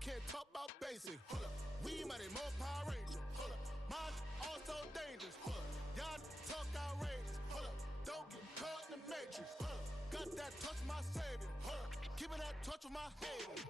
can't talk about basic. Hold up. We mighty more Power Ranger. Hold up. Mine also dangerous. Hold up. Y'all talk outrageous. Hold up. Don't get caught in the matrix. Hold up. Got that touch of my savior. Hold up. Keeping that touch of my head.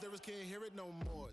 There can't hear it no more.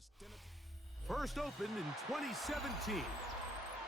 First opened in 2017.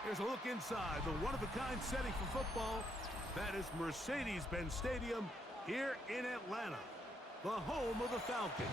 Here's a look inside the one-of-a-kind setting for football. That is Mercedes-Benz Stadium here in Atlanta, the home of the Falcons.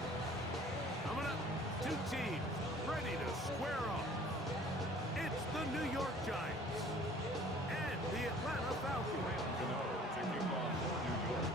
Coming up, two teams ready to square off. It's the New York Giants and the Atlanta Falcons. To kick off for New York.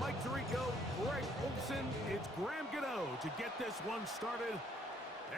Mike Tirico, Greg Olson, it's Graham Gano to get this one started,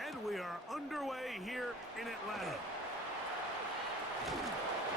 and we are underway here in Atlanta.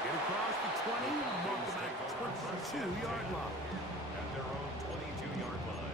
Get across the 20, mark them at 22-yard line. At their own 22-yard line.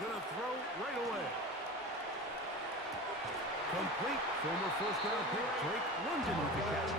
Gonna throw right away. Complete. Former first-round pick Drake London with the catch.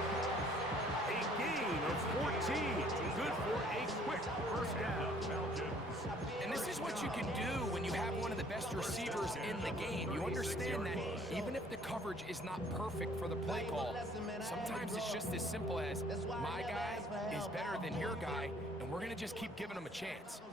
A gain of 14. Good for a quick first down. And this is what you can do when you have one of the best receivers in the game. You understand that even if the coverage is not perfect for the play call, sometimes it's just as simple as my guy is better than your guy, and we're going to just keep giving him a chance.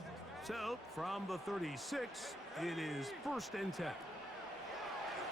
So, from the 36, it is 1st and 10.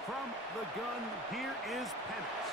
From the gun, here is Penix.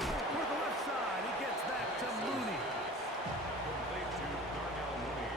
With the left side, he gets that to Mooney. Complete to Darnell Mooney.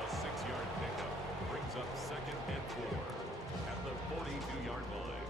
A 6-yard pickup brings up 2nd and 4 at the 42-yard line.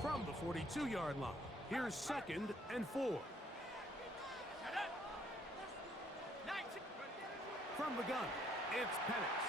From the 42-yard line, here's 2nd and 4. From the gun, it's Penix.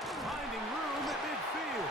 Finding room at midfield.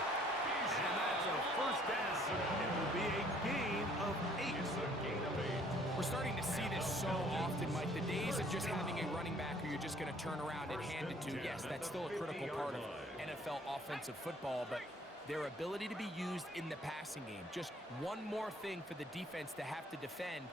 And that's a first down. It will be a gain of 8. It's a gain of 8. We're starting to see this so often, Mike. The days of just having a running back who you're just going to turn around and hand it to, yes, that's still a critical part of NFL offensive football, but their ability to be used in the passing game. Just one more thing for the defense to have to defend.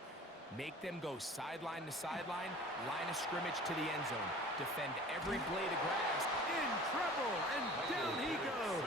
Make them go sideline to sideline, line of scrimmage to the end zone. Defend every blade of grass. In trouble, and down he goes.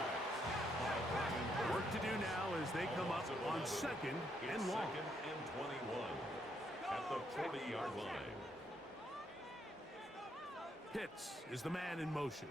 Work to do now as they come up on 2nd and long. 2nd and 21 at the 40-yard line. Pitts is the man in motion.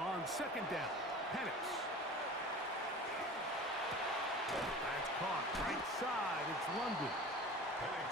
On 2nd down, Penix. That's caught right side. It's London.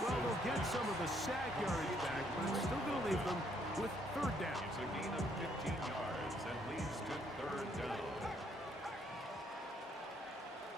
Well, they'll get some of the sack yardage back, but it's still going to leave them with 3rd down. It's a gain of 15 yards and leads to 3rd down.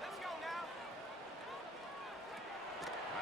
Let's go now.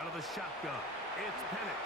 Out of the shotgun, it's Penix.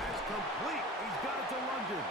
That's complete. He's got it to London.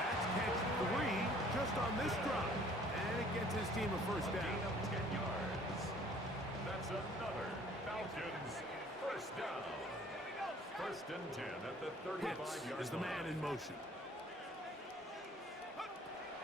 That's catch 3 just on this drive. And it gets his team a first down. Gain of 10 yards. That's another Falcons first down. 1st and 10 at the 35-yard line. Is the man in motion.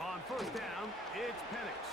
On 1st down, it's Penix.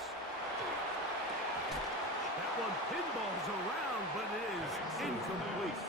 That one pinballs around, but it is incomplete.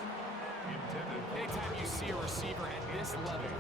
Anytime you see a receiver at this level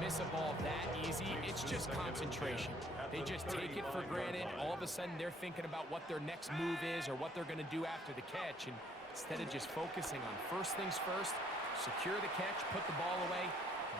miss a ball that easy, it's just concentration. They just take it for granted. All of a sudden, they're thinking about what their next move is or what they're going to do after the catch. And instead of just focusing on first things first, secure the catch, put the ball away,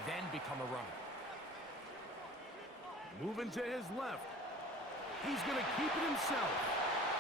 then become a runner. Moving to his left. He's going to keep it himself.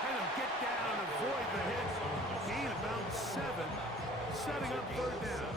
And he'll get down and avoid the hit. Gain about 7. Setting up 3rd down.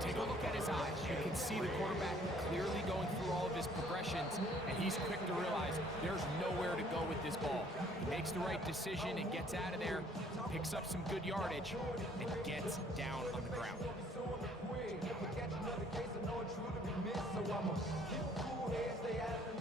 Take a look at his eyes. You can see the quarterback clearly going through all of his progressions, and he's quick to realize there's nowhere to go with this ball. He makes the right decision and gets out of there, picks up some good yardage, and gets down on the ground.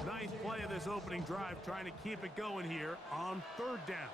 Ninth play of this opening drive, trying to keep it going here on third down.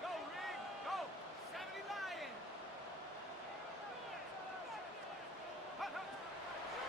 Go, Rick, go! 70 Lions!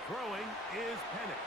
Throwing is Penix.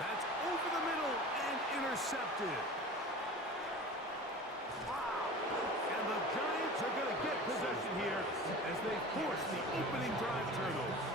That's over the middle and intercepted. Wow! And the Giants are going to get possession here as they force the opening drive turnovers.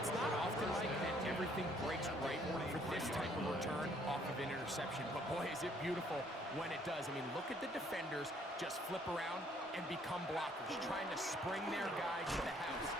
It's not often like that everything breaks right for this type of return off of an interception, but boy, is it beautiful when it does. I mean, look at the defenders just flip around and become blockers, trying to spring their guy to the house.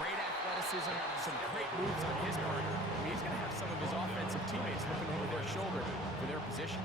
Great athleticism, some great moves on his part. He's going to have some of his offensive teammates looking over their shoulder for their position.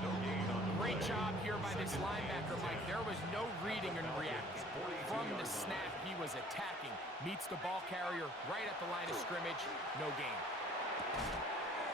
Great job here by this linebacker, Mike. There was no reading and reacting. From the snap, he was attacking. Meets the ball carrier right at the line of scrimmage. No gain.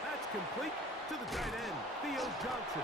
That's complete to the tight end, Theo Johnson.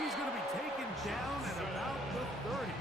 He's going to be taken down at about the 30.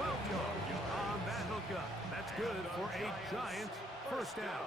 Well done on that hookup. That's good for a Giants first down.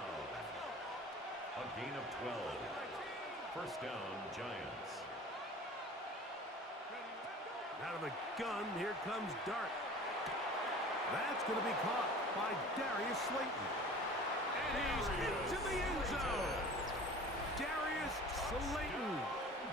A gain of 12. First down, Giants. Out of the gun, here comes Dart. That's going to be caught by Darius Slayton. And he's into the end zone. Darius Slayton.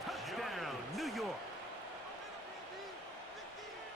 Touchdown, New York.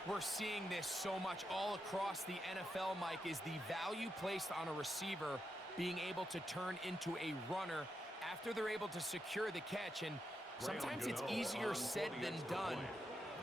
We're seeing this so much all across the NFL, Mike, is the value placed on a receiver being able to turn into a runner after they're able to secure the catch. And sometimes it's easier said than done.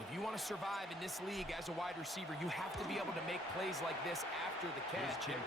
If you want to survive in this league as a wide receiver, you have to be able to make plays like this after the catch. And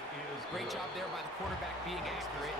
great job there by the quarterback being accurate.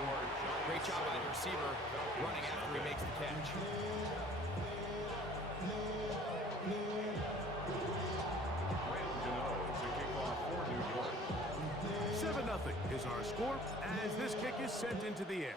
Great job by the receiver running after he makes the catch. 7-0 is our score as this kick is sent into the air.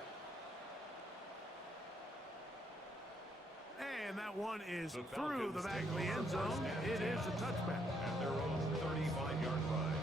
And that one is through the back of the end zone. It is a touchback. At their own 35-yard line.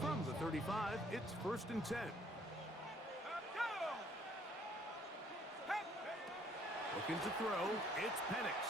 From the 35, it's 1st and 10. Looking to throw, it's Penix.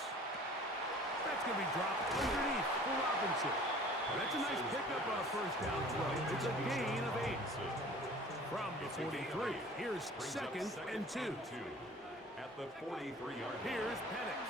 That's going to be dropped underneath for Robinson. That's a nice pickup on a first down throw. It's a gain of 8. From the 43, here's 2nd and 2. At the 43-yard line. Here's Penix.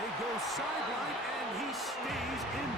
They go sideline, and he stays in.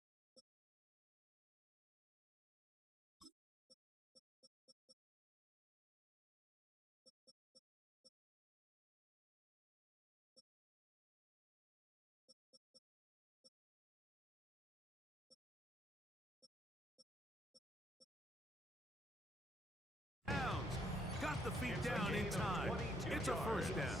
Got the feet down in time. It's a first down.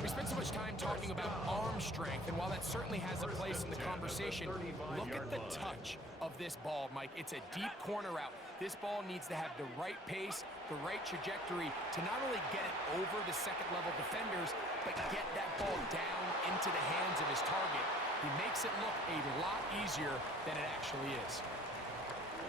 We spent so much time talking about arm strength, and while that certainly has a place in the conversation, look at the touch of this ball, Mike. It's a deep corner route. This ball needs to have the right pace, the right trajectory to not only get it over the second-level defenders, but get that ball down into the hands of his target. He makes it look a lot easier than it actually is.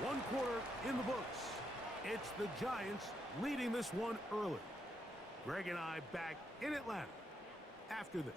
1 quarter in the books. It's the Giants leading this one early. Greg and I back in Atlanta after this.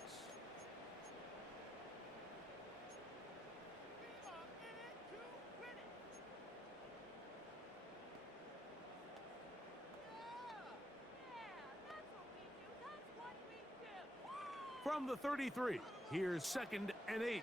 From the 33, here's 2nd and 8.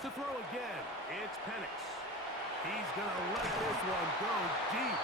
To throw again, it's Penix. He's going to let this one go deep.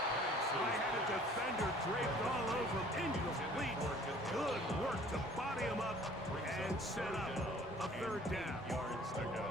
I had a defender draped all over him. Incomplete. Good work to body him up and set up a third down. 8 yards to go.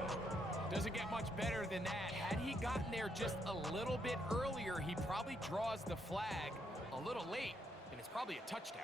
Doesn't get much better than that. Had he gotten there just a little bit earlier, he probably draws the flag a little late, and it's probably a touchdown.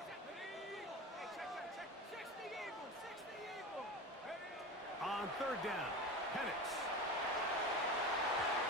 On third down, Penix.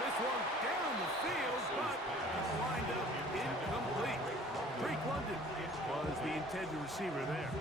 This one down the field, but it's lined up incomplete. Drake London was the intended receiver there.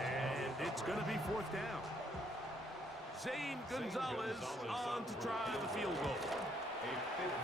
And it's going to be fourth down. Zane Gonzalez on to try the field goal.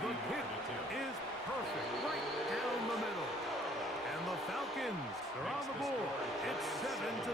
The kick is perfect, right down the middle. And the Falcons are on the board. It's 7-3.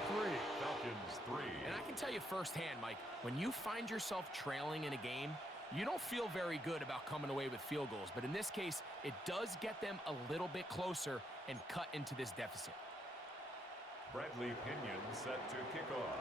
Falcons 3. And I can tell you firsthand, Mike, when you find yourself trailing in a game, you don't feel very good about coming away with field goals. But in this case, it does get them a little bit closer and cut into this deficit. Bradley Pinion set to kick off.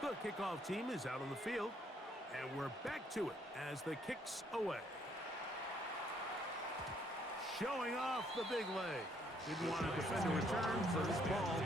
The kickoff team is out on the field, and we're back to it as the kick's away. Showing off the big leg. Didn't want to defend a return for this ball.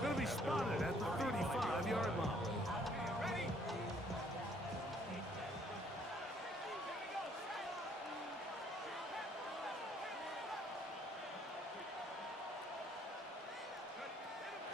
Going to be spotted at the 35-yard line.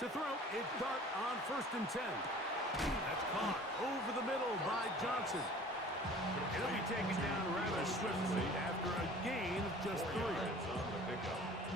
To throw, it's Dart on 1st and 10. That's caught over the middle by Johnson. It'll be taken down rather swiftly after a gain of just 3.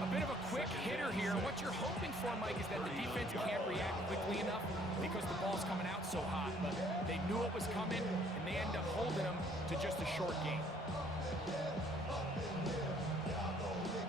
A bit of a quick hitter here. What you're hoping for, Mike, is that the defense can't react quickly enough because the ball's coming out so hot. But they knew it was coming, and they end up holding them to just a short gain.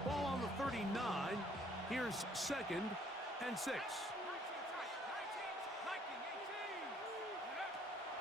Ball on the 39. Here's 2nd and 6.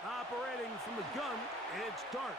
Operating from the gun, it's Dart.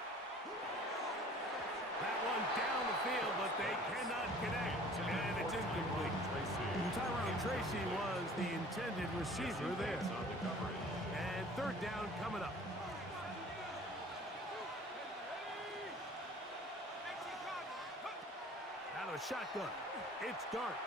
That one down the field, but they cannot connect, and it's incomplete. Tyrone Tracy was the intended receiver there. And 3rd down coming up. Out of a shotgun, it's Dart.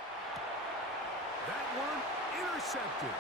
That one intercepted.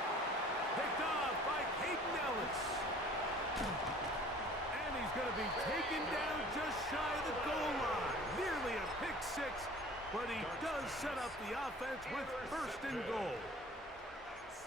Picked off by Hayden Ellis. And he's going to be taken down just shy of the goal line. Nearly a pick 6, but he does set up the offense with 1st and goal.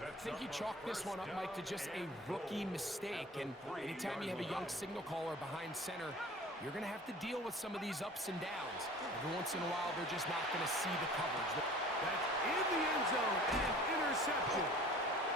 I think you chalk this one up, Mike, to just a rookie mistake. And anytime you have a young signal caller behind center, you're going to have to deal with some of these ups and downs. Every once in a while, they're just not going to see the coverage. That's in the end zone and intercepted.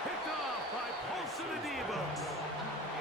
Picked off by Paulson Adebo.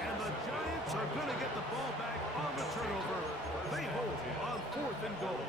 And the Giants are going to get the ball back on the turnover. They hold on 4th and goal.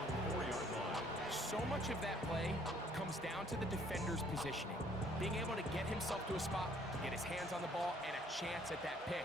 So much of that play comes down to the defender's positioning. Being able to get himself to a spot, to get his hands on the ball, and a chance at that pick.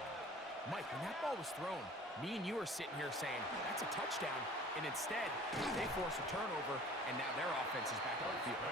Mike, when that ball was thrown, me and you are sitting here saying, that's a touchdown. And instead, they force a turnover, and now their offense is back on the field.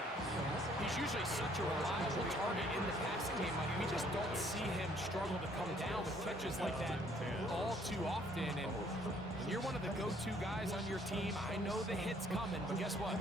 He's usually such a reliable target in the passing game, Mike. We just don't see him struggle to come down with catches like that all too often. And when you're one of the go-to guys on your team, I know the hit's coming, but guess what?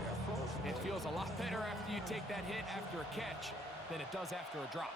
It feels a lot better after you take that hit after a catch than it does after a drop.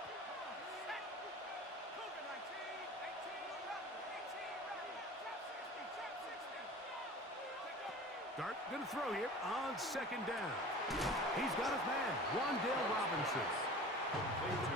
Dart gonna throw here on 2nd down. He's got his man, Wan'Dale Robinson.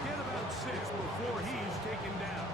Get about 6 before he's taken down.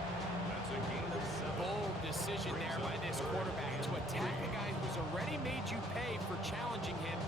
Bold decision there by this quarterback to attack a guy who's already made you pay for challenging him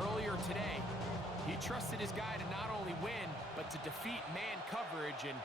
earlier today. He trusted his guy to not only win, but to defeat man coverage, and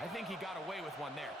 I think he got away with one there.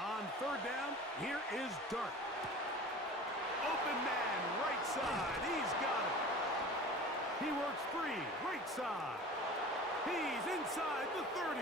On 3rd down, here is Dart. Open man, right side. He's got it. He works free, right side. He's inside the 30.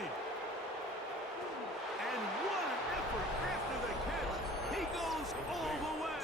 And what an effort after the catch. He goes all the way.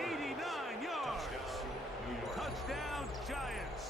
89 yards. Touchdown, Giants.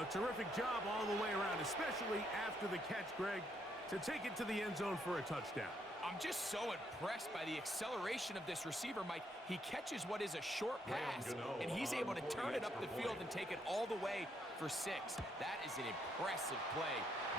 A terrific job all the way around, especially after the catch, Greg, to take it to the end zone for a touchdown. I'm I'm just so impressed by the acceleration of this receiver, Mike. He catches what is a short pass, and he's able to turn it up the field and take it all the way for 6. That is an impressive play.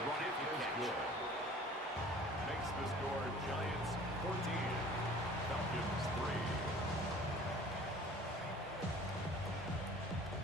Run after catch. Makes the score Giants 14, Falcons 3.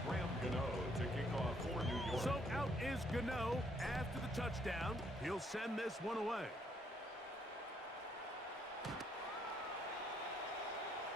Graham Gano to kick off for New York. So out is Gano after the touchdown. He'll send this one away.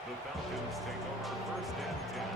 The Falcons take over 1st and 10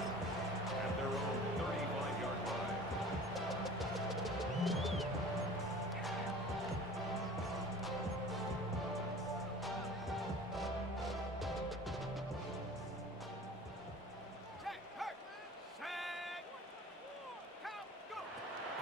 at their own 35-yard line.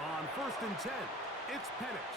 On 1st and 10, it's Penix.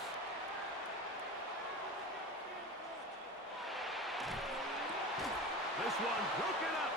This one broken up.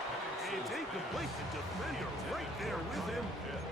It's incomplete. The defender right there with him.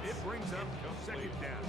It brings up 2nd down.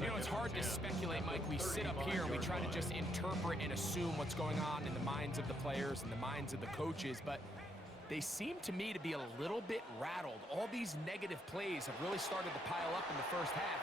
You know, it's hard to speculate, Mike. We sit up here and we try to just interpret and assume what's going on in the minds of the players and the minds of the coaches, but they seem to me to be a little bit rattled. All these negative plays have really started to pile up in the first half.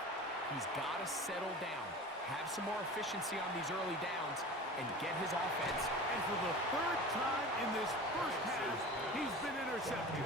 He's got to settle down, have some more efficiency on these early downs, and get his offense. And for the 3rd time in this first half, he's been intercepted.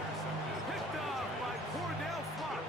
Picked off by Cordell Flott.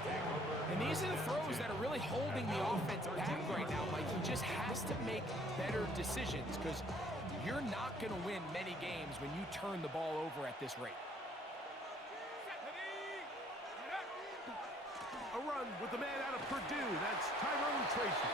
And these are the throws that are really holding the offense back right now, Mike. He just has to make better decisions because you're not going to win many games when you turn the ball over at this rate. A run with the man out of Purdue. That's Tyrone Tracy.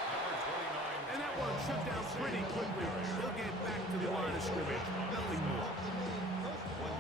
And that one shut down pretty quickly. He'll get back to the line of scrimmage. Nothing more.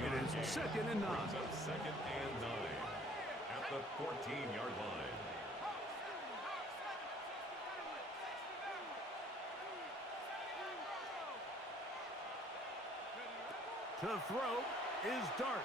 It is 2nd and 9. 2nd and 9 at the 14-yard line. To throw is Dart.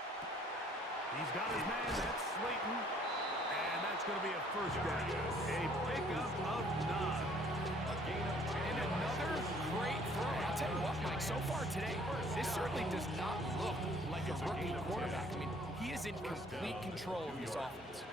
He's got his man. That's Slayton. And that's going to be a 1st down. A pickup of 9. And another great throw. I'll tell you what, Mike, so far today, this certainly does not look like a rookie quarterback. I mean, he is in complete control of this offense.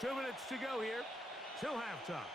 2 minutes to go here till halftime.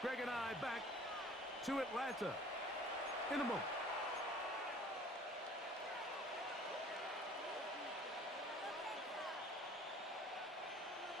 Greg and I back to Atlanta in a moment.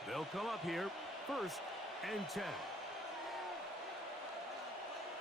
They'll come up here 1st and 10.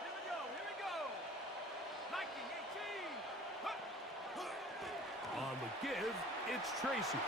Here we go. 19-18. On the give, it's Tracy.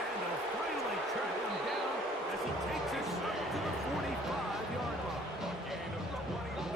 And they'll finally track him down as he takes it up to the 45-yard line.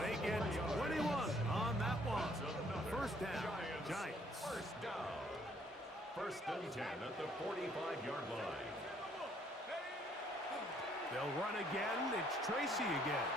They get 21 on that one. 1st down, Giants. 1st down. 1st and 10 at the 45-yard line. They'll run again. It's Tracy again.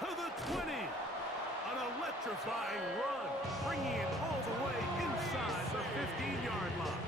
To the 20. An electrifying run, bringing it all the way inside the 15-yard line.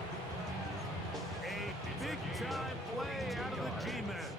A big-time play out of the G-men.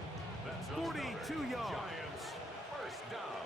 42 yards. Giants 1st down.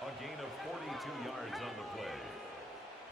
A gain of 42 yards on the play.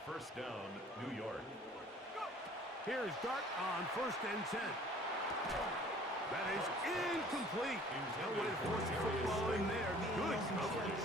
1st down, New York. Here's Dart on 1st and 10. That is incomplete. No way to force the football in there. Good coverage.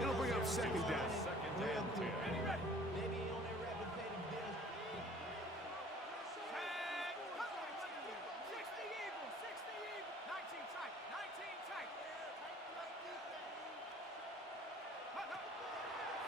It'll bring up 2nd down. 2nd and 10.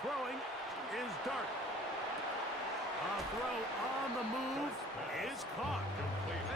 Throwing is Dart. A throw on the move is caught.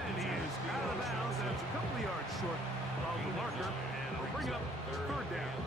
And he is out of bounds. That's a couple of yards short of the marker. And it'll bring up 3rd down.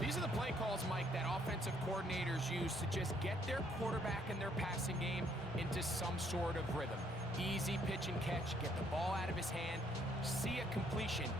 These are the play calls, Mike, that offensive coordinators use to just get their quarterback and their passing game into some sort of rhythm. Easy pitch and catch, get the ball out of his hand, see a completion.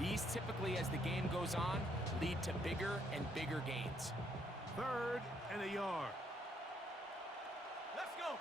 These typically, as the game goes on, lead to bigger and bigger gains. 3rd and a yard. Let's go.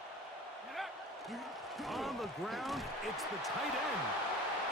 On the ground, it's the tight end.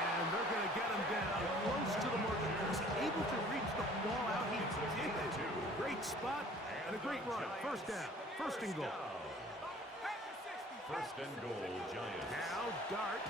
And they're going to get him down close to the marker. Was he able to reach the ball out? He did it. Great spot and a great run. First down. First and goal. First and goal, Giants. Now Dart.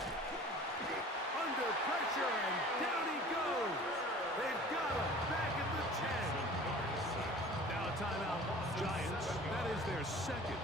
Under pressure, and down he goes. They've got him back at the 10. Now a timeout. Giants. That is their second.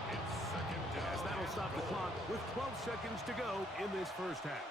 As that'll stop the clock with 12 seconds to go in this first half.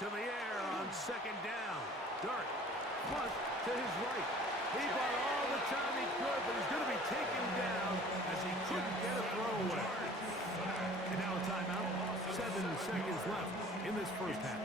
To the air on second down. Dart flush to his right. He bought all the time he could, but he's going to be taken down as he couldn't get a throw away. And now a timeout. 7 seconds left in this first half.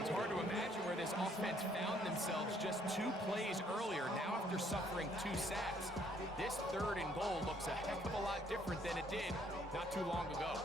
It's hard to imagine where this offense found themselves just 2 plays earlier. Now after suffering 2 sacks, this third and goal looks a heck of a lot different than it did not too long ago.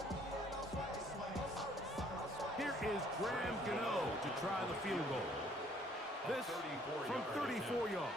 Here is Graham Gano to try the field goal. This from 34 yards.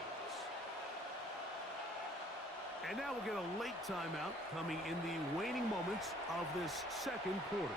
And now we'll get a late timeout coming in the waning moments of this second quarter.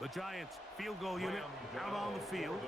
The Giants field goal unit out on the field.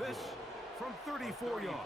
This from 34 yards.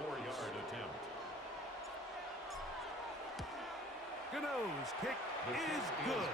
Gano's kick is good.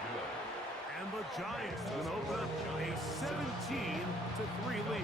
And the Giants will open up a 17-3 lead.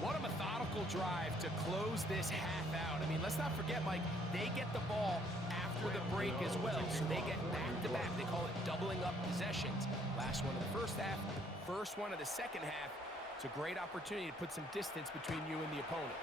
What a methodical drive to close this half out. I mean, let's not forget, Mike, they get the ball after the break as well, so they get back-to-back. They call it doubling up possessions. Last one of the first half, first one of the second half. It's a great opportunity to put some distance between you and the opponent.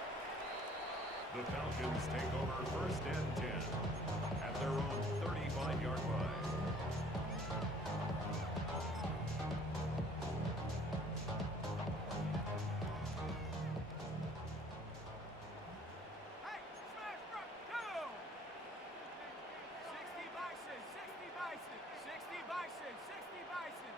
The Falcons take over first and 10 at their own 35-yard line.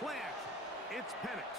Play action. It's Penix.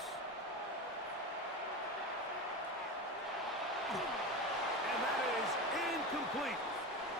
And that is incomplete.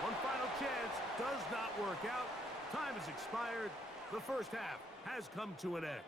One final chance does not work out. Time has expired. The first half has come to an end.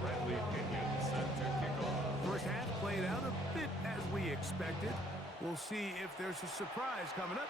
Bradley Pinion set to kick off. First half played out a bit as we expected. We'll see if there's a surprise coming up.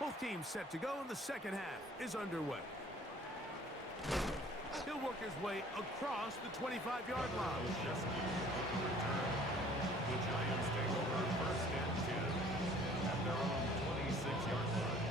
Both teams set to go, and the second half is underway. He'll work his way across the 25-yard line. The Giants take over first and 10 at their own 26-yard line.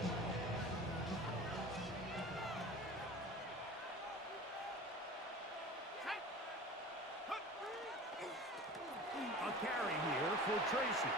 A carry here for Tracy.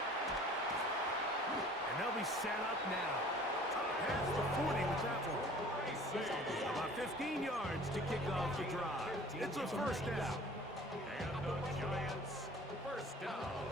And they'll be set up now. Up past the 40 with that one. About 15 yards to kick off the drive. It's a first down. And the Giants first down.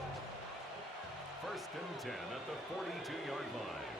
First and 10 at the 42-yard line.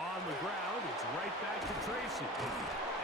On the ground, it's right back to Tracy.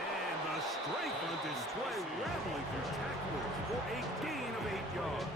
And the strength on display, rattling through tacklers for a gain of 8 yards.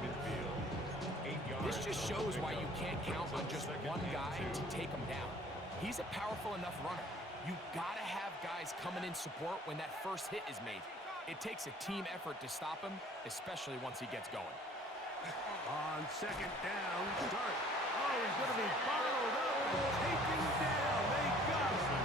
This just shows why you can't count on just one guy to take him down. He's a powerful enough runner. You gotta have guys coming in support when that first hit is made. It takes a team effort to stop him, especially once he gets going. On second down, Dart. Oh, he's going to be bottled up and taken down. They got him.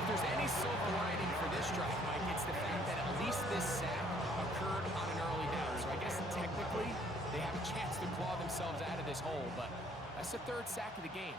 If there's any silver lining for this drive, Mike, it's the fact that at least this sack occurred on an early down. So I guess technically they have a chance to claw themselves out of this hole, but that's the third sack of the game.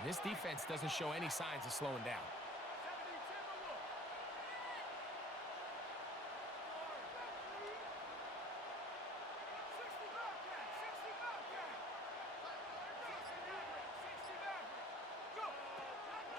And this defense doesn't show any signs of slowing down.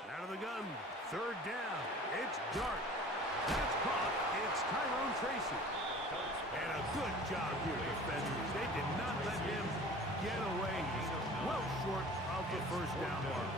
Out of the gun, third down. It's Dart. That's caught. It's Tyrone Tracy. And a good job here defensively. They did not let him get away. He's well short of the first down mark.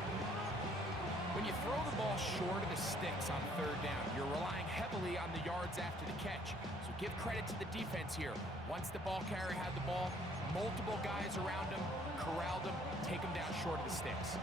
When you throw the ball short of the sticks on third down, you're relying heavily on the yards after the catch. So give credit to the defense here. Once the ball carrier had the ball, multiple guys around him, corralled him, take him down short of the sticks.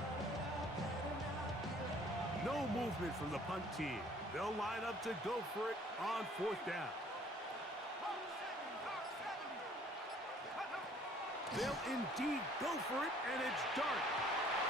No movement from the punt team. They'll line up to go for it on fourth down. They'll indeed go for it, and it's Dart.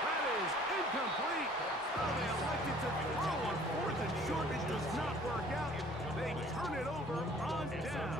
That is incomplete. Oh, they elected to throw on fourth and short. It does not work out. They turn it over on down.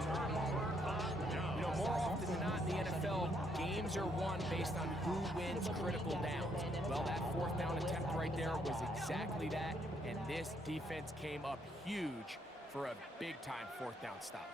You know, more often than not in the NFL, games are won based on who wins critical downs. Well, that fourth down attempt right there was exactly that, and this defense came up huge for a big-time fourth down stop.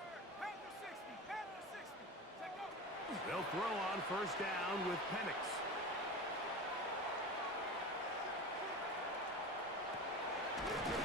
They'll throw on first down with Penix.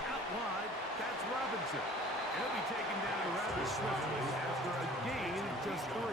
Out wide, that's Robinson. And he'll be taken down rather swiftly after a gain of just 3.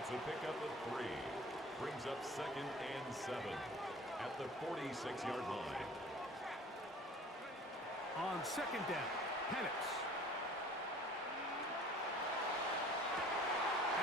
It's a pickup of 3. Brings up 2nd and 7 at the 46-yard line. On second down, Penix.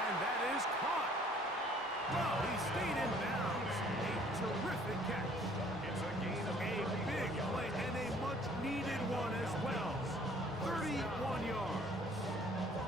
And that is caught. Oh, he stayed in bounds. A terrific catch. It's a gain of a big play and a much-needed one as well. 31 yards.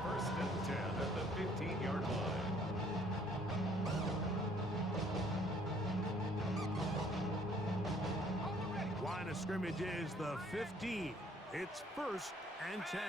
1st and 10 at the 15-yard line. Line of scrimmage is the 15. It's 1st and 10.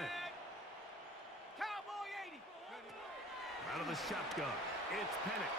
Out of the shotgun, it's Penix.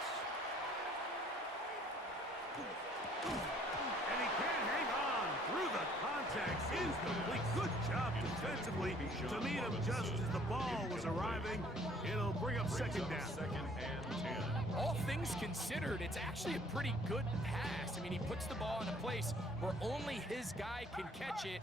And he can't hang on through the contact. Incomplete. Good job defensively to meet him just as the ball was arriving. It'll bring up second down. 2nd and 10. All things considered, it's actually a pretty good pass. I mean, he puts the ball in a place where only his guy can catch it.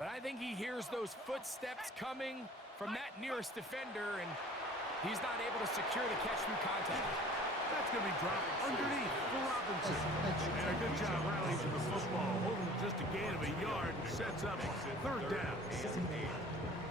But I think he hears those footsteps coming from that nearest defender, and he's not able to secure the catch through contact. That's going to be dropped underneath for Robinson. And a good job rallying to the football. Holding just a gain of a yard and sets up third down.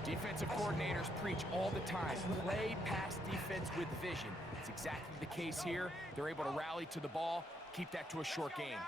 Defensive coordinators preach all the time. Play pass defense with vision. It's exactly the case here. They're able to rally to the ball, keep that to a short game.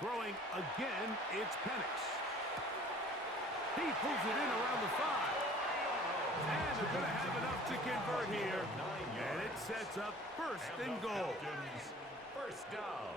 Throwing again, it's Penix. He pulls it in around the 5. And they're going to have enough to convert here. And it sets up 1st and goal. First down.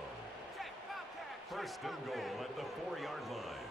1st and goal at the 4-yard line.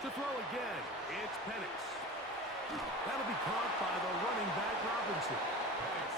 To throw again, it's Penix. That'll be caught by the running back Robinson.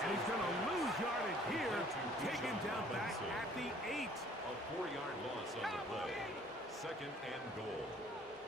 And he's going to lose yardage here. Taken down back at the 8. A 4-yard loss on the play. 2nd and goal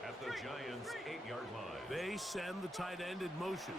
at the Giants' 8-yard line. They send the tight end in motion.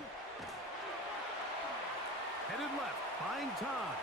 Headed left, buying time.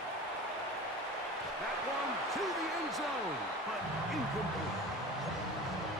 That one to the end zone, but incomplete.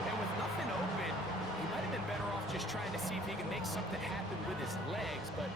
And with nothing open, he might have been better off just trying to see if he can make something happen with his legs, but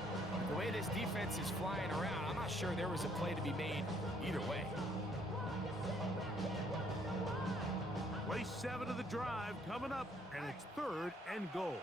the way this defense is flying around, I'm not sure there was a play to be made either way. Play 7 of the drive coming up, and it's 3rd and goal.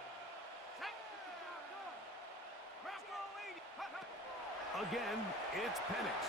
Again, it's Penix.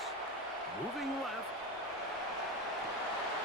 Moving left.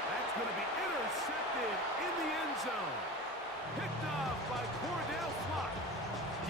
That's going to be intercepted in the end zone. Picked off by Cordell Flock.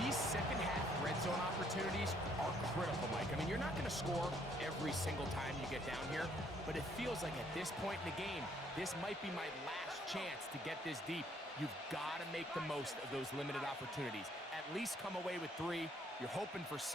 These second-half red zone opportunities are critical, Mike. I mean, you're not going to score every single time you get down here, but it feels like at this point in the game, this might be my last chance to get this deep. You've got to make the most of those limited opportunities. At least come away with 3. You're hoping for 6,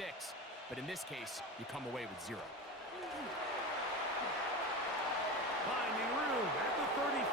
but in this case, you come away with 0. Finding room at the 35.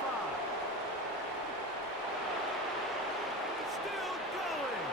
Still going.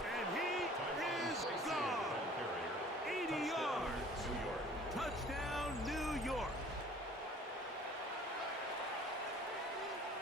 And he is gone. 80 yards. Touchdown, New York.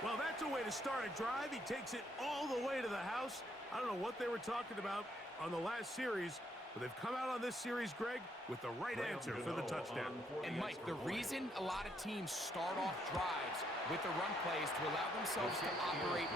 Well, that's a way to start a drive. He takes it all the way to the house. I don't know what they were talking about on the last series, but they've come out on this series, Greg, with the right answer for the touchdown. And, Mike, the reason a lot of teams start off drives with the run plays to allow themselves to operate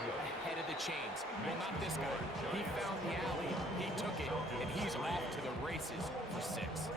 ahead of the chains. Well, not this guy. He found the alley, he took it, and he's off to the races for 6.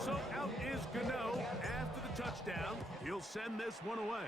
So out is Gano after the touchdown. He'll send this one away.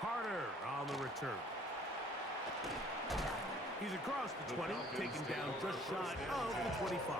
Carter on the return. He's across the 20, taken down just shy of the 25.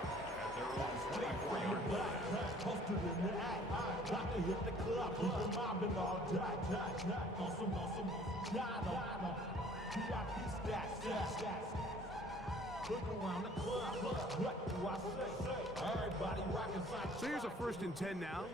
So here's a 1st and 10 now.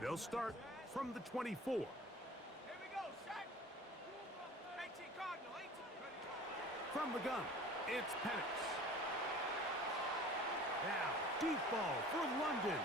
They'll start from the 24. From the gun, it's Penix. Now, deep ball for London.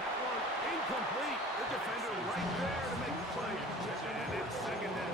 That one incomplete. The defender right there to make the play. And it's 2nd down.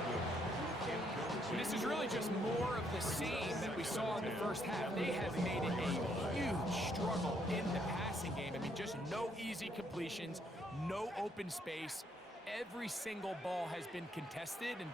And this is really just more of the same that we saw in the first half. They have made it a huge struggle in the passing game. I mean, just no easy completions, no open space. Every single ball has been contested, and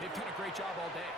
they've done a great job all day.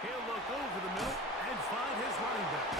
He'll look over the middle and find his running back.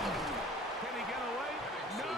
Can he get away? No!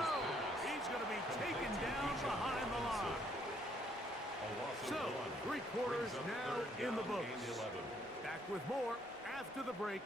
He's going to be taken down behind the line. So, 3 quarters now in the books. Back with more after the break.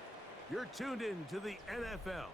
You're tuned in to the NFL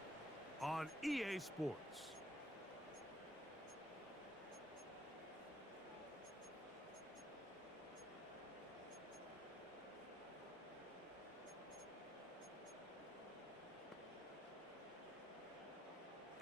on EA Sports.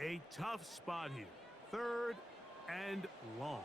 A tough spot here. 3rd and long.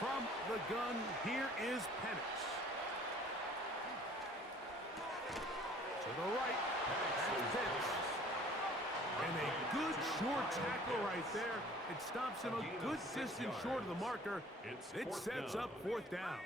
From the gun, here is Penix. To the right, that's Pitts. And a good short tackle right there. It stops him a good distance short of the marker. It sets up 4th down.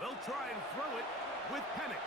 They'll try and throw it with Penix.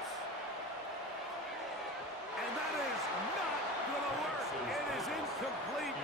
And that is not going to work. It is incomplete.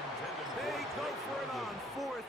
They go for it on 4th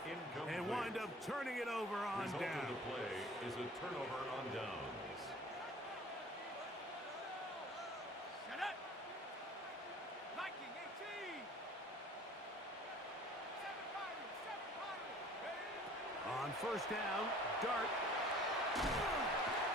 and wind up turning it over on down. The play is a turnover on downs. Shut up. Viking 18. 7 On 1st down, Dart.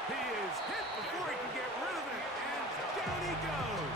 He is hit before he can get rid of it, and down he goes.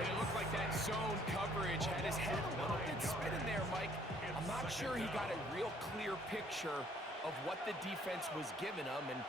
It looked like that zone coverage had his head a little bit spinning there, Mike. I'm not sure he got a real clear picture of what the defense was giving him, and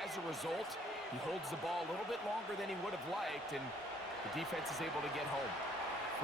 as a result, he holds the ball a little bit longer than he would have liked, and the defense is able to get home.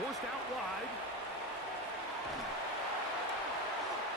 Forced out wide.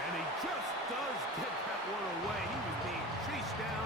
And he just does get that one away. He was being chased down,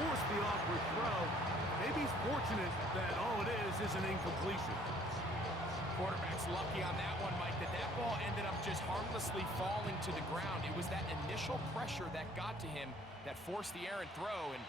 forced the awkward throw. Maybe he's fortunate that all it is an incompletion. Quarterback's lucky on that one, Mike, that ball ended up just harmlessly falling to the ground. It was that initial pressure that got to him that forced the errant throw, and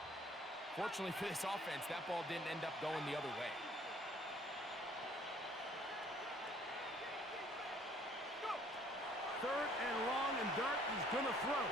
fortunately for this offense, that ball didn't end up going the other way. Third and long, and Dart is going to throw.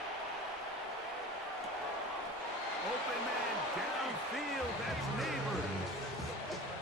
Open man downfield. That's Neighbors.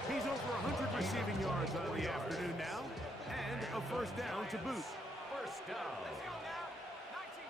He's over 100 receiving yards on the afternoon now, and a 1st down to boot. 1st down.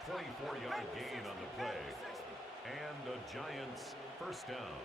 24-yard gain on the play, and the Giants' 1st down.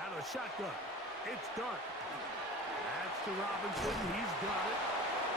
Out of the shotgun, it's Dart. That's to Robinson. He's got it.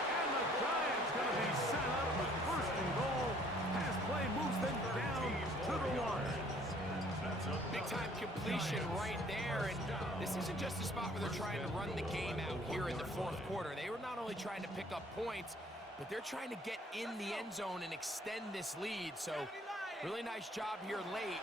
And the Giants going to be set up with 1st and goal. Pass play moves them down to the line. Big-time completion right there, and this isn't just a spot where they're trying to run the game out here in the 4th quarter. They were not only trying to pick up points, but they're trying to get in the end zone and extend this lead. So really nice job here late.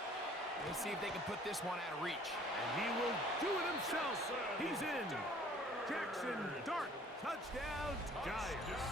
Let's see if they can put this one out of reach. And he will do it himself. He's in. Jackson Dart. Touchdown, Giants.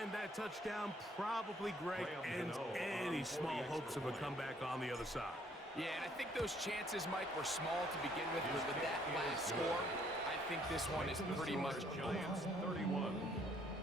And that touchdown probably, Greg, ends any small hopes of a comeback on the other side. Yeah, and I think those chances, Mike, were small to begin with, but with that last score, I think this one is pretty much Giants 31,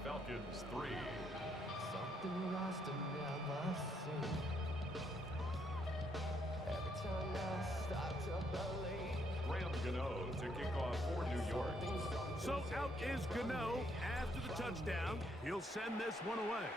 Falcons 3. Something lost and never seen. Every time I start to believe. Graham Gano to kick off for New York. So out is Gano after the touchdown. He'll send this one away.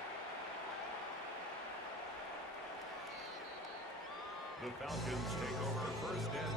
The Falcons take over first and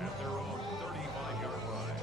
10 at their own 35-yard line.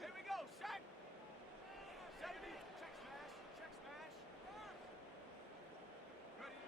Here we go, set. Check smash. Ready?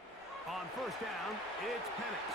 On first down, it's Penix.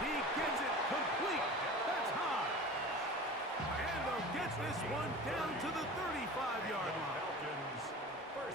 He gets it complete. That's high. And they'll get this one down to the 35-yard line.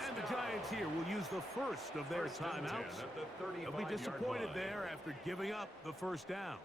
And the Giants here will use the first of their timeouts. They'll be disappointed there after giving up the first down.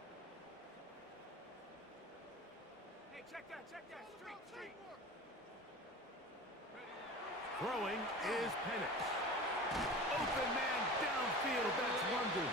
Hey, check that. Street. Throwing is Penix. Open man downfield. That's London.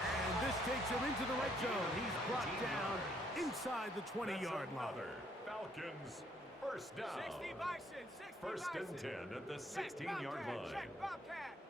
And this takes him into the red zone. He's brought down inside the 20-yard line. Falcons first down. 60 Bison. First and 10 at the 16-yard line. Check Bobcat.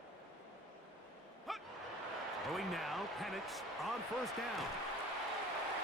Throwing now, Penix on first down.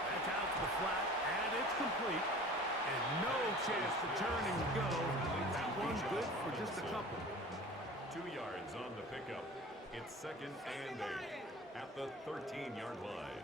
That's out to the flat, and it's complete. And no chance to turn and go. That one's good for just a couple. 2 yards on the pickup. It's second and 8 at the 13-yard line.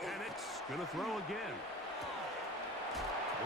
Penix gonna throw again.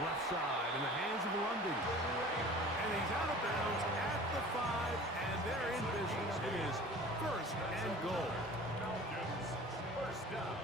Left side in the hands of London. And he's out of bounds at the 5, and they're in business. It is first and goal. Falcons first down.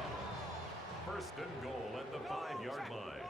First and goal at the 5-yard line.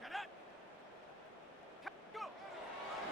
Set up. Go.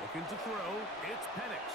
Looking to throw, it's Penix.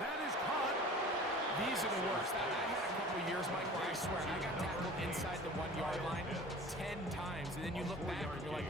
That is caught. These are the worst. I had a couple years, Mike, where I swear I got tackled inside the 1-yard line 10 times, and then you look back and you're like,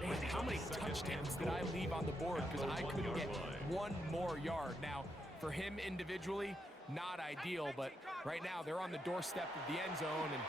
man, how many touchdowns did I leave on the board because I couldn't get one more yard? Now, for him individually, not ideal, but right now they're on the doorstep of the end zone, and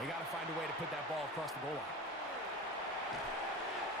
they got to find a way to put that ball across the goal line.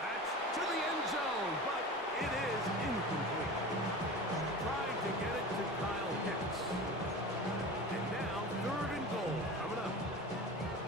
That's to the end zone, but it is incomplete. Trying to get it to Kyle Pitts. And now, third and goal coming up.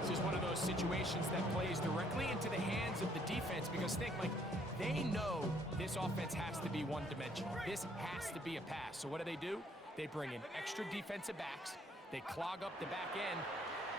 This is one of those situations that plays directly into the hands of the defense because think, like, they know this offense has to be one-dimensional. This has to be a pass. So what do? They bring in extra defensive backs. They clog up the back end.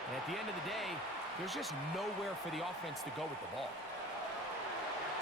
And at the end of the day, there's just nowhere for the offense to go with the ball.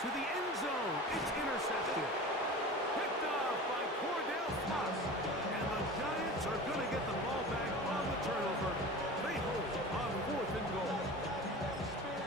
To the end zone, it's intercepted. Picked off by Cordell Floss. And the Giants are going to get the ball back on the turnover. They hold on fourth and goal.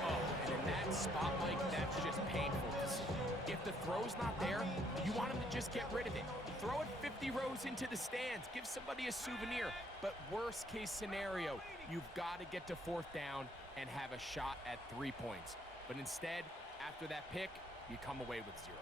Oh, and in that spot, Mike, that's just painful to see. If the throw's not there, you want him to just get rid of it. Throw it 50 rows into the stands. Give somebody a souvenir. But worst case scenario, you've got to get to fourth down and have a shot at 3 points. But instead, after that pick, you come away with 0.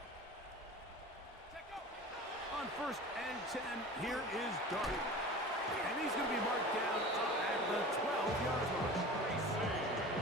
On first and 10, here is Dart. And he's going to be marked down up at the 12-yard line.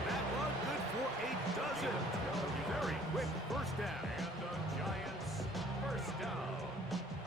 That was good for a dozen. Very quick first down. And the Giants first down.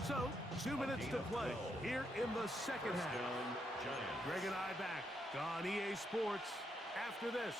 So, 2 minutes to play here in the second First half. down, Giants. Greg and I back on EA Sports after this.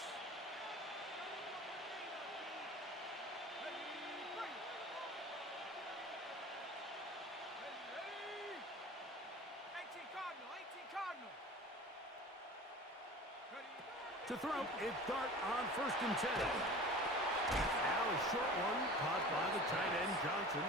To throw, it's Dart on first and 10. Now a short one caught by the tight end, Johnson.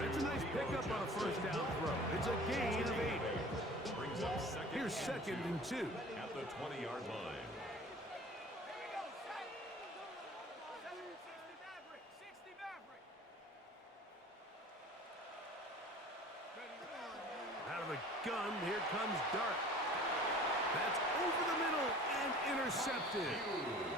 That's a nice pickup on a first down throw. It's a gain of 8. Brings up second. Here's second and 2. At the 20-yard line. Out of the gun, here comes Dart. That's over the middle and intercepted.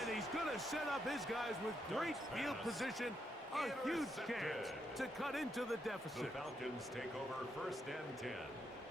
And he's going to set up his guys with great field position. A huge chance to cut into the deficit. The Falcons take over first and 10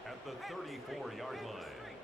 at the 34-yard line.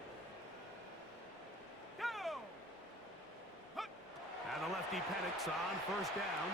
And the lefty Penix on first down.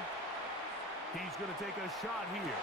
He's going to take a shot here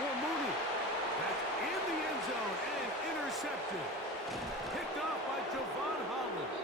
for Mooney. That's in the end zone and intercepted. Picked off by Javon Holland.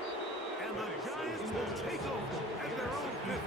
And the Giants will take over at their own 15.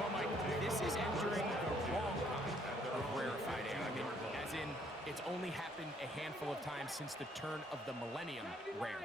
Well, Mike, this is entering the wrong kind of rarefied air. I mean, as in, it's only happened a handful of times since the turn of the millennium rare.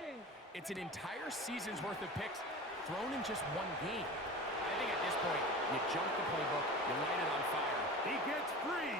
It's an entire season's worth of picks thrown in just one game. I think at this point, you jump the playbook, you light it on fire. He gets free.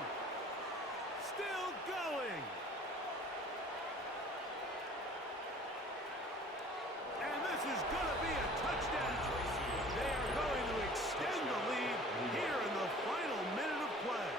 Still going. And this is going to be a touchdown. They are going to extend the lead here in the final minute of play.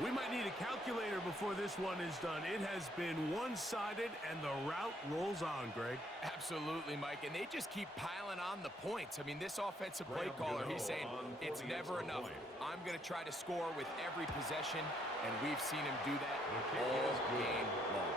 We might need a calculator before this one is done. It has been one-sided, and the route rolls on, Greg. Absolutely, Mike, and they just keep piling on the points. I mean, this offensive play caller, he's saying it's never enough. I'm going to try to score with every possession, and we've seen him do that all game long.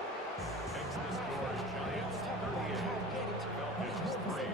Takes the score, Giants 38, Falcons 3.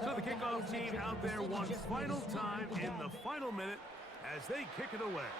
So the kickoff team out there one final time in the final minute as they kick it away.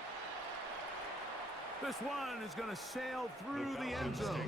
This one is going to sail through the end zone.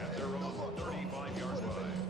At their own 35-yard line.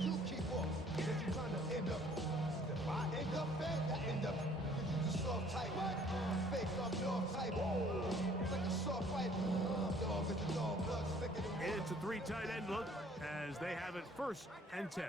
You keep up, because you kind of end up. If I end up bad, I end up. You just soft type. Fake up dog type. It's like a soft fight. Dog with the dog blood thicker than. It's a three tight end look as they have it first and 10.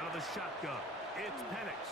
Out of the shotgun, it's Penix.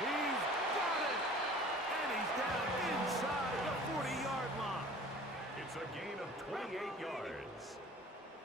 He's got it! And he's down inside the 40-yard line. It's a gain of 28 yards.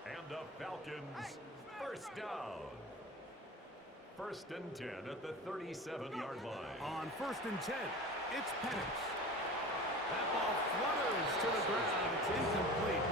And the Falcons first down. First and 10 at the 37-yard line. On first and 10, it's Penix. That ball flutters to the ground. It's incomplete.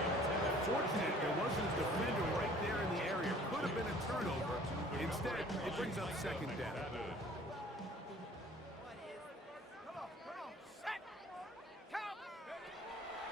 Fortunate there wasn't a defender right there in the area. Could have been a turnover. Instead, it brings up second down.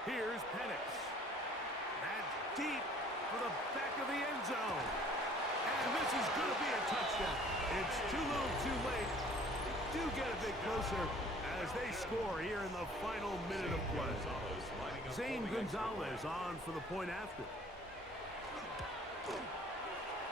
Here's Penix. That's deep for the back of the end zone. And this is going to be a touchdown. It's too little too late. They do get a bit closer as they score here in the final minute of play. Zane Gonzalez on for the point after.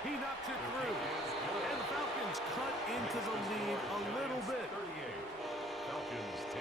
He knocks it through. And the Falcons cut into the lead a little bit. 38. Falcons 10.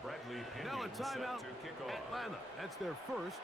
Bradley Now a Pinion set timeout, to kick off. Atlanta. That's their first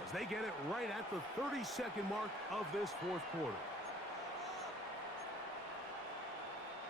as they get it right at the 30-second mark of this fourth quarter.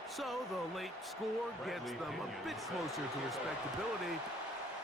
So the late score gets them a bit closer to respectability.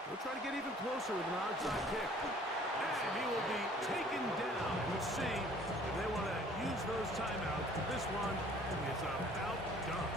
They'll try to get even closer with an onside kick. And he will be taken down. We'll see if they want to use those timeouts. This one is about done.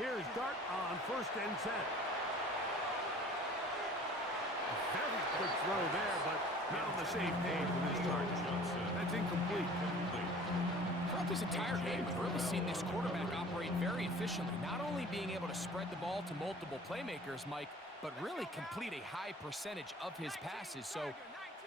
Here's Dart on first and 10. A very quick throw there, but not on the same page with his target. That's incomplete. Throughout this entire game, we've really seen this quarterback operate very efficiently, not only being able to spread the ball to multiple playmakers, Mike, but really complete a high percentage of his passes. So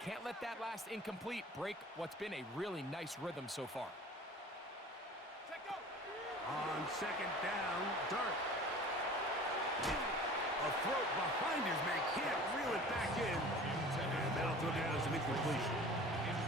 can't let that last incomplete break what's been a really nice rhythm so far. On second down, Dart. A throw behind his man, can't reel it back in. And that'll go down as an incompletion.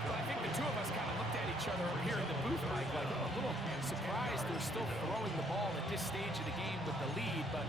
Well, I think the two of us kind of looked at each other up here in the booth, Mike, like a little surprised they're still throwing the ball at this stage of the game with the lead, but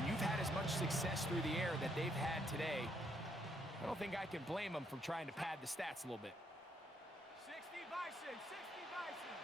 when you've had as much success through the air that they've had today, I don't think I can blame them for trying to pad the stats a little bit. 60 Bison, 60 Bison.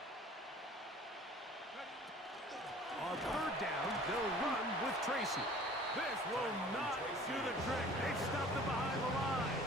On third down, they'll run with Tracy. This will not do the trick. They stopped it behind the line.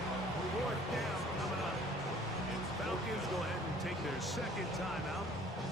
Fourth down coming up. Falcons go ahead and take their second timeout,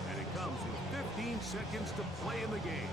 and it comes with 15 seconds to play in the game.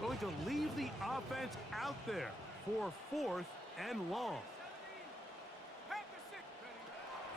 Going to leave the offense out there for 4th and long.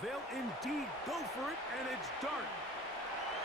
They'll indeed go for it, and it's Dart.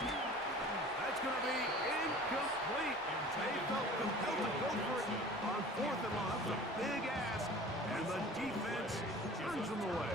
That's going to be incomplete. They felt compelled to go for it on 4th and long. That was a big ask, and the defense turns them away.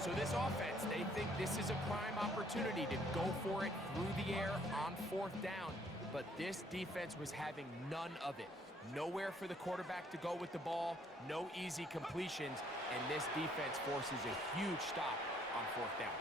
So this offense, they think this is a prime opportunity to go for it through the air on 4th down, but this defense was having none of it. Nowhere for the quarterback to go with the ball, no easy completions, and this defense forces a huge stop on 4th down.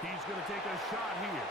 He's going to take a shot here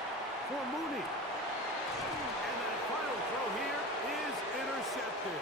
for Mooney. And that final throw here is intercepted.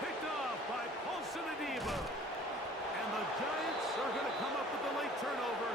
Picked off by Paulson Adebo. And the Giants are going to come up with a late turnover,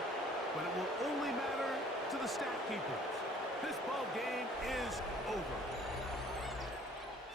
but it will only matter to the stat keepers. This ball game is over.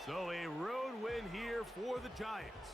So a road win here for the Giants.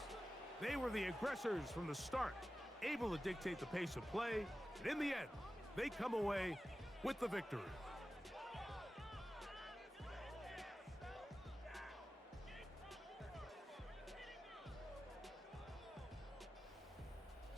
They were the aggressors from the start, able to dictate the pace of play, and in the end, they come away with the victory.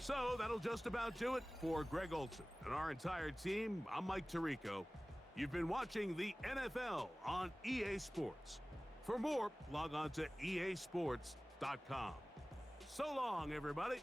So that'll just about do it for Greg Olson and our entire team. I'm Mike Tirico. You've been watching the NFL on EA Sports. For more, log on to easports.com. So long, everybody.